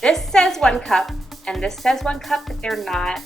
This says 1 cup, and this says 1 cup, but they're not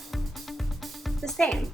the same.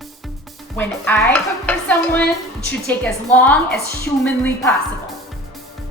When I cook for someone, it should take as long as humanly possible.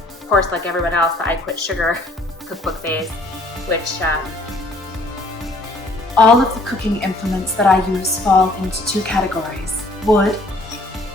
Of course, like everyone else, the I quit sugar cookbook phase, which All of the cooking implements that I use fall into 2 categories: wood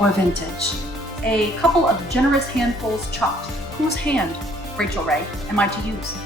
or vintage. A couple of generous handfuls chopped. Whose hand, Rachel Ray, am I to use?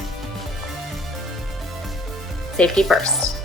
safety first.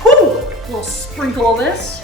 Whew! A little sprinkle of this.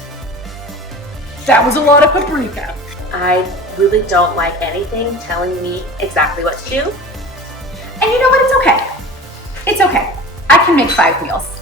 That was a lot of paprika. I really don't like anything telling me exactly what to do. And you know what? It's okay. It's okay. I can make 5 meals.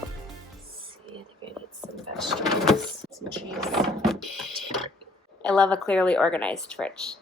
Let's see, I think I need some vegetables, some cheese. I love a clearly organized fridge.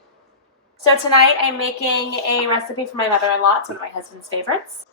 So tonight I'm making a recipe for my mother-in-law. It's one of my husband's favorites.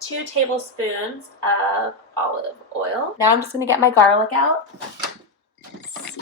2 tablespoons of olive oil. Now I'm just gonna get my garlic out. Let's see.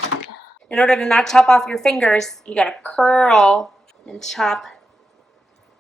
In order to not chop off your fingers, you gotta curl and chop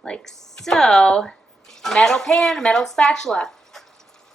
like so. Metal pan, metal spatula.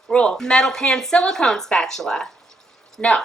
Rule. Metal pan, silicone spatula. No.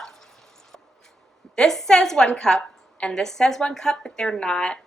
This says 1 cup, and this says 1 cup, but they're not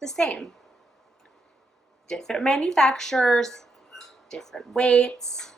the same. Different manufacturers, different weights.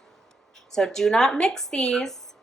So do not mix these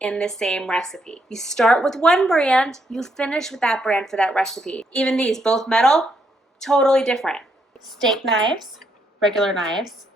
in the same recipe. You start with one brand, you finish with that brand for that recipe. Even these, both metal, totally different. Steak knives, regular knives,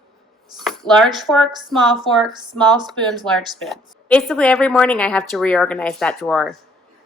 large forks, small spoons, large spoons. Basically every morning I have to reorganize that drawer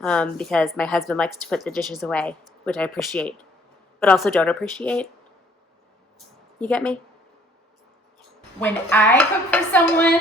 because my husband likes to put the dishes away, which I appreciate, but also don't appreciate. You get me? When I cook for someone,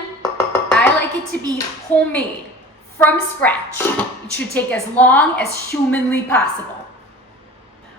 I like it to be homemade, from scratch. It should take as long as humanly possible.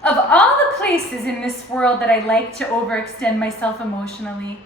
Of all the places in this world that I like to overextend myself emotionally,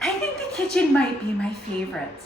I think the kitchen might be my favorite.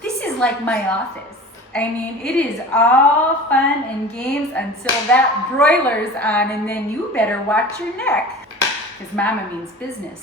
This is like my office. I mean, it is all fun and games until that broiler's on, and then you better watch your neck, because mama means business.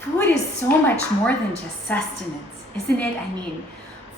Food is so much more than just sustenance, isn't it? I mean,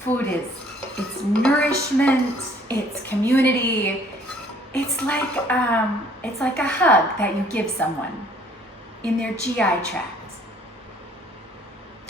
food it's nourishment, it's community. It's like a hug that you give someone in their GI tract.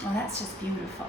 Oh, that's just beautiful.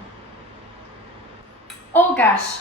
Oh gosh.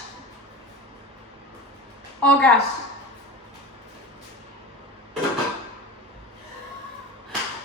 Oh gosh.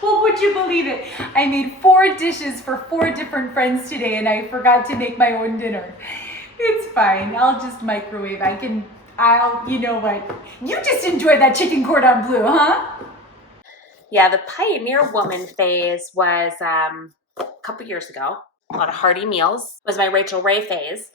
Well, would you believe it? I made 4 dishes for 4 different friends today, and I forgot to make my own dinner. It's fine. I'll just microwave. You know what? You just enjoyed that chicken cordon bleu, huh? Yeah, the pioneer woman phase was a couple years ago. A lot of hearty meals was my Rachel Ray phase.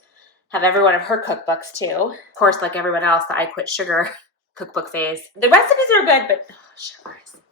Have every one of her cookbooks too. Of course, like everyone else, the I quit sugar cookbook phase. The recipes are good, but sugar is better.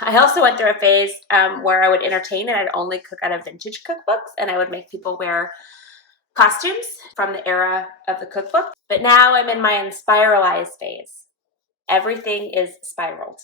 I also went through a phase where I would entertain and I'd only cook out of vintage cookbooks, and I would make people wear costumes from the era of the cookbook. But now I'm in my spiralized phase. Everything is spiraled.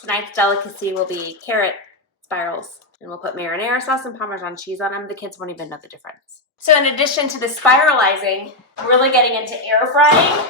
Tonight's delicacy will be carrot spirals, and we'll put marinara sauce and Parmesan cheese on them. The kids won't even know the difference. So in addition to the spiralizing, really getting into air frying,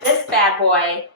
this bad boy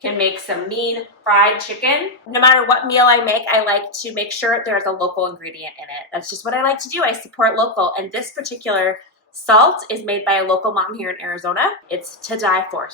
can make some mean fried chicken. No matter what meal I make, I like to make sure there's a local ingredient in it. That's just what I like to do. I support local. And this particular salt is made by a local mom here in Arizona. It's to die for.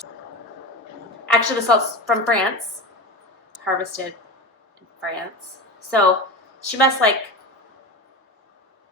Actually, the salt's from France, harvested in France. So she must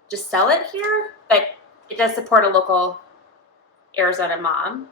just sell it here, but it does support a local Arizona mom.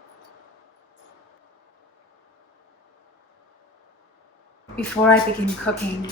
Before I begin cooking,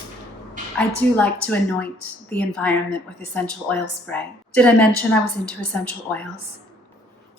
I do like to anoint the environment with essential oil spray. Did I mention I was into essential oils?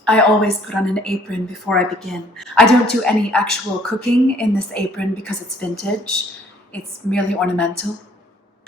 I always put on an apron before I begin. I don't do any actual cooking in this apron because it's vintage. It's merely ornamental.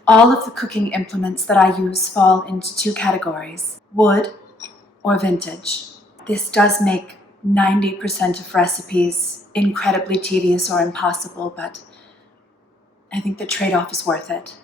All of the cooking implements that I use fall into 2 categories: wood or vintage. This does make 90% of recipes incredibly tedious or impossible, but I think the trade-off is worth it.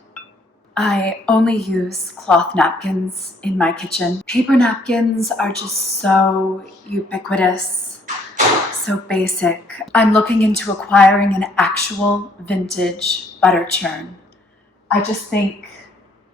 I only use cloth napkins in my kitchen. Paper napkins are just so ubiquitous, so basic. I'm looking into acquiring an actual vintage butter churn. I just think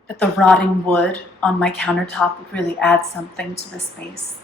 that the rotting wood on my countertop would really add something to the space.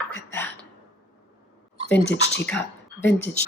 Look at that. Vintage teacup. Vintage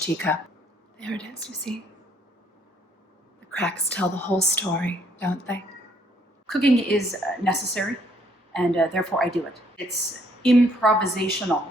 teacup. There it is, you see? The cracks tell the whole story, don't they? Cooking is necessary, and therefore I do it. It's improvisational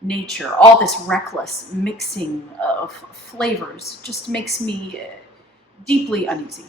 nature. All this reckless mixing of flavors just makes me deeply uneasy.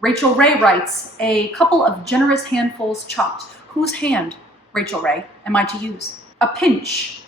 Rachel Ray writes, a couple of generous handfuls chopped. Whose hand, Rachel Ray, am I to use? A pinch.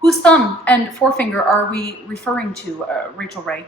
Whose thumb and forefinger are we referring to, Rachel Ray?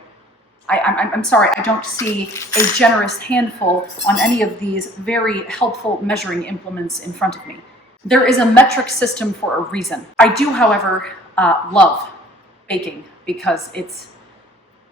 I'm sorry, I don't see a generous handful on any of these very helpful measuring implements in front of me. There is a metric system for a reason. I do, however, love baking because it's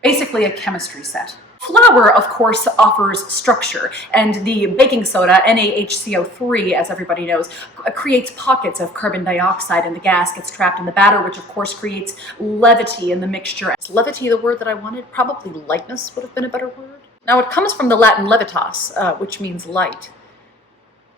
basically a chemistry set. Flour, of course, offers structure, and the baking soda, NaHCO3, as everybody knows, creates pockets of carbon dioxide, and the gas gets trapped in the batter, which of course creates levity in the mixture. Is levity the word that I wanted? Probably lightness would have been a better word. Now, it comes from the Latin levitas, which means light.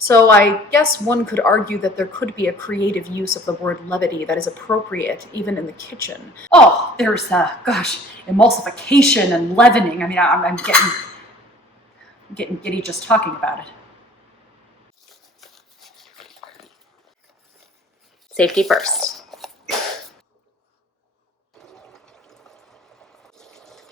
So I guess one could argue that there could be a creative use of the word levity that is appropriate even in the kitchen. Oh, there's, emulsification and leavening. I mean, I'm getting giddy just talking about it. Safety first.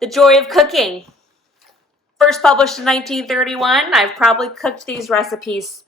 The Joy of Cooking. First published in 1931. I've probably cooked these recipes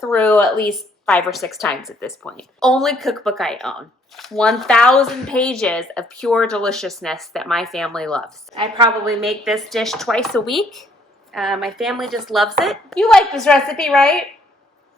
through at least 5 or 6 times at this point. Only cookbook I own. 1,000 pages of pure deliciousness that my family loves. I probably make this dish twice a week. My family just loves it. You like this recipe, right?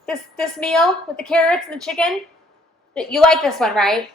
This meal with the carrots and the chicken? You like this one, right?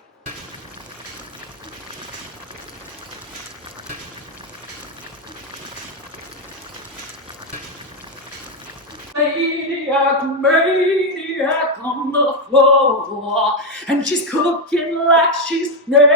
Maniac on the floor, and she's cooking like she's never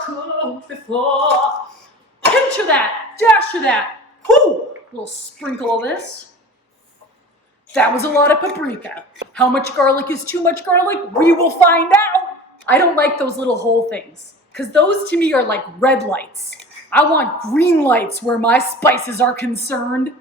cooked before. Pinch of that, dash of that, whoo! Little sprinkle of this. That was a lot of paprika. How much garlic is too much garlic? We will find out. I don't like those little whole things, because those to me are like red lights. I want green lights where my spices are concerned.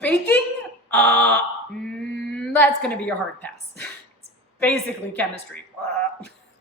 Baking? That's gonna be a hard pass. It's basically chemistry.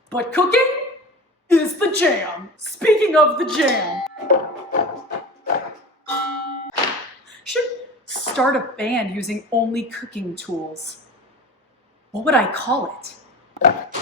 But cooking is the jam. Speaking of the jam, should start a band using only cooking tools. What would I call it?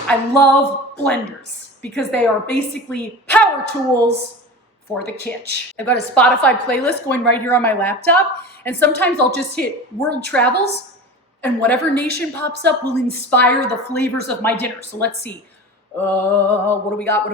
I love blenders because they are basically power tools for the kitsch. I've got a Spotify playlist going right here on my laptop, and sometimes I'll just hit World Travels, and whatever nation pops up will inspire the flavors of my dinner. So let's see. What do we got?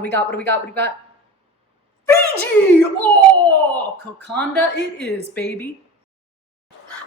Fiji! Oh, Kokanda it is, baby.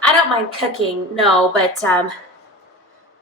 I don't mind cooking, no, but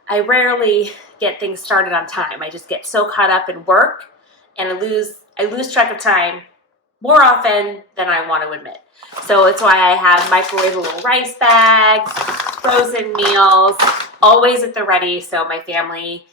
I rarely get things started on time. I just get so caught up in work, and I lose track of time more often than I want to admit. So it's why I have microwavable rice bags, frozen meals, always at the ready so my family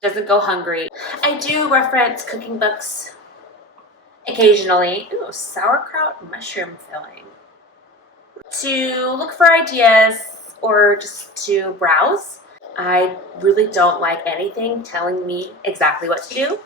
doesn't go hungry. I do reference cooking books occasionally. Ooh, sauerkraut mushroom filling. To look for ideas or just to browse. I really don't like anything telling me exactly what to do.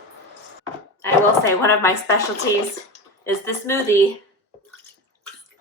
I will say one of my specialties is the smoothie.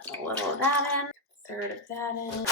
Put a little of that in, a third of that in.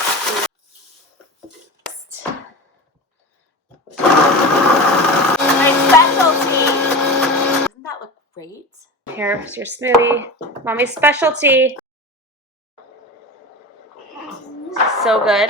My specialty. Doesn't that look great? Here's your smoothie. Mommy's specialty. So good.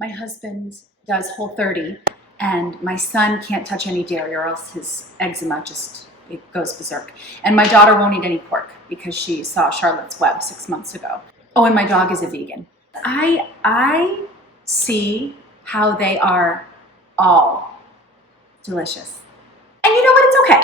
My husband does Whole30, and my son can't touch any dairy or else his eczema it goes berserk. And my daughter won't eat any pork because she saw Charlotte's Web 6 months ago. Oh, and my dog is a vegan. I see how they are all delicious. And you know what? It's okay.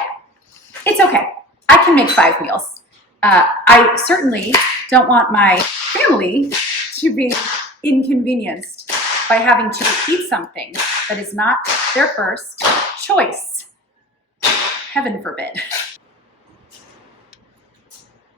It's okay. I can make 5 meals. I certainly don't want my family to be inconvenienced by having to eat something that is not their first choice. Heaven forbid.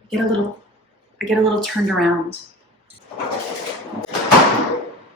I get a little turned around.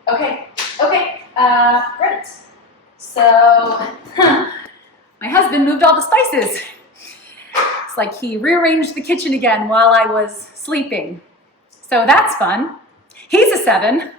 Okay, right. So, my husband moved all the spices. It's like he rearranged the kitchen again while I was sleeping. So that's fun. He's a 7. I'm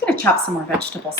gonna chop some more vegetables.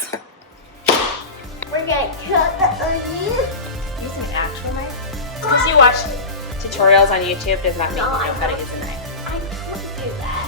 We're gonna cut the onion. Use an actual knife? Because you watch tutorials on YouTube does not mean you know how to use a knife. I know how to do that.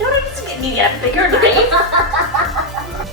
No, it doesn't mean you have a bigger knife.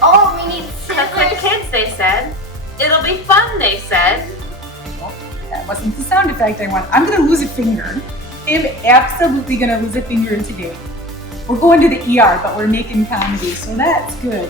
Oh, we need That's the scissors. kids, they said. It'll be fun, they said. That wasn't the sound effect I want. I'm gonna lose a finger. I'm absolutely gonna lose a finger today. We're going to the ER, but we're making comedy, so that's good.